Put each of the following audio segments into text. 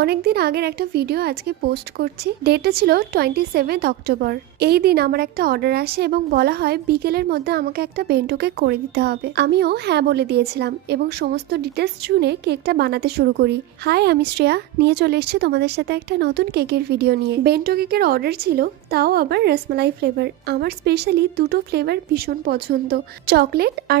অনেকদিন আগের একটা ভিডিও আজকে পোস্ট করছি। ডেটটা ছিল 27 অক্টোবর। এই দিন আমার একটা অর্ডার আসে এবং বলা হয় বিকেলের মধ্যে আমাকে একটা বেন্টো কেক করে দিতে হবে। আমিও হ্যাঁ বলে দিয়েছিলাম এবং সমস্ত ডিটেলস শুনে কেকটা বানাতে শুরু করি। হাই, আমি শ্রেয়া, নিয়ে চলে এসেছি তোমাদের সাথে একটা নতুন কেকের ভিডিও নিয়ে। বেন্টো কেকের অর্ডার ছিল, তাও আবার রসমালাই ফ্লেভার। আমার স্পেশালি দুটো ফ্লেভার ভীষণ পছন্দ, চকলেট আর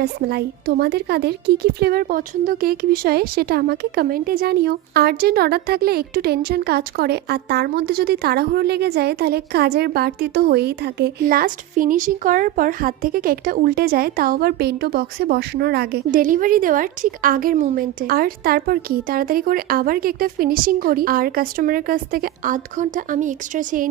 রসমালাই। তোমাদের কাদের কি কি ফ্লেভার পছন্দ কেক বিষয়ে সেটা আমাকে কমেন্টে জানিও। আর্জেন্ট অর্ডার থাকলে একটু টেনশন কাজ করে, আর তার মধ্যে যদি তাড়াহুড়ো লেগে যায় তাহলে কাজের বাড়তি তো হয়েই থাকে। লাস্ট ফিনিশিং করার পর হাত থেকে কেকটা উল্টে যায়, তাও আবার বেন্টো বক্সে বসানোর আগে, ডেলিভারি দেওয়ার ঠিক আগের মুমেন্টে। আর তারপর কি তাড়াতাড়ি করে আবার কেকটা ফিনিশিং করি। আর কাস্টমারের কাছ থেকে আধ ঘন্টা আমি এক্সট্রা চেয়ে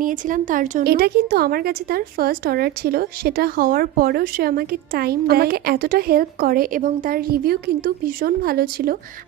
নিয়েছিলাম তার জন্য। এটা কিন্তু আমার কাছে তার ফার্স্ট অর্ডার ছিল। সেটা হওয়ার পরেও সে আমাকে টাইম দেয়, আমাকে এতটা হেল্প করে এবং তার রিভিউ কিন্তু ভীষণ ভালো ছিল।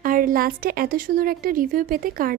আর লাস্টে এত সুন্দর একটা রিভিউ পেতে কার